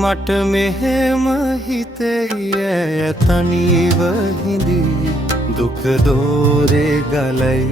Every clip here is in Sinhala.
මට මෙහෙම හිතේ තනිව හිඳි දුක දෝරේ ගලයි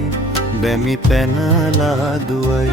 බැමි පැනලා දුවයි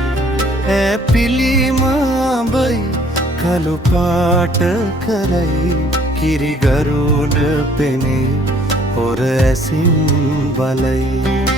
ඈ පිළිමබයි කළු පාට කරයි කිරිගරුඩ පෙනේ හොර ඇසින් බලයි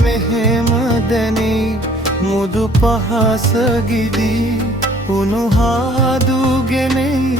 මෙහෙම දැනේ මුදු පහස ගිදි උණු හාදුගෙනෙයි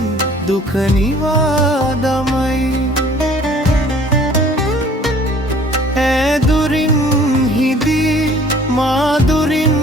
දුක නිවා දමයි දුරින් හිදී මා දුරින්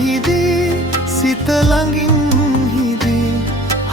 හිදී සිත ළඟින් හිදී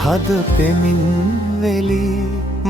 හද පෙමින් වෙලි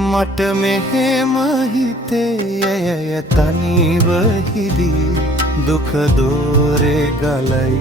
මට මෙහෙම හිතේ ඇය තනිව හිදී දුක දෝරේ ගලයි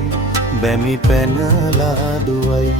බැමි පැනලා දුවයි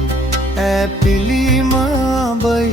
ඈ පිළිමබයි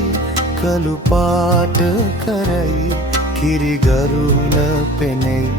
කළු පාට කරයි කිරිගරුණ පෙනෙයි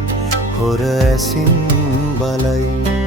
හොර ඇසින් බලයි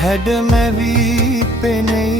හැඩ මැවී පෙනෙයි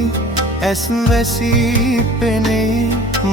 ඇස් වැසී පෙනෙයි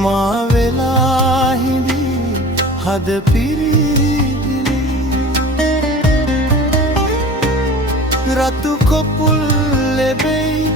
මා වෙලා හිඳී හද පිරිදිලි රතු කොපුල් ලැබෙයි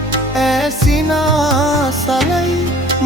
ඇසිනා සලයි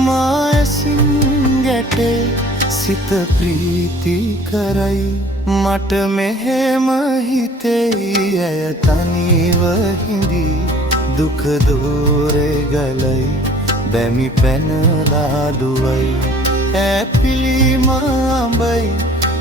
මා ඇසින් ගැටේ සිත ප්‍රීති කරයි මට මෙහෙම හිතෙයි ඇය තනිව හිඳී දුක දෝරේ ගලයි බැමි පැනලා දුවයි ඈ පිළිමබයි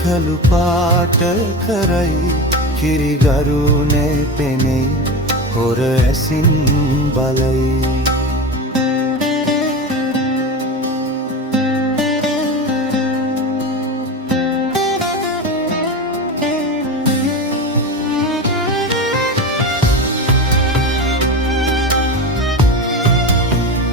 කළු පාට කරයි කිරිගරුනේ පෙනෙයි හොර ඇසින් බලයි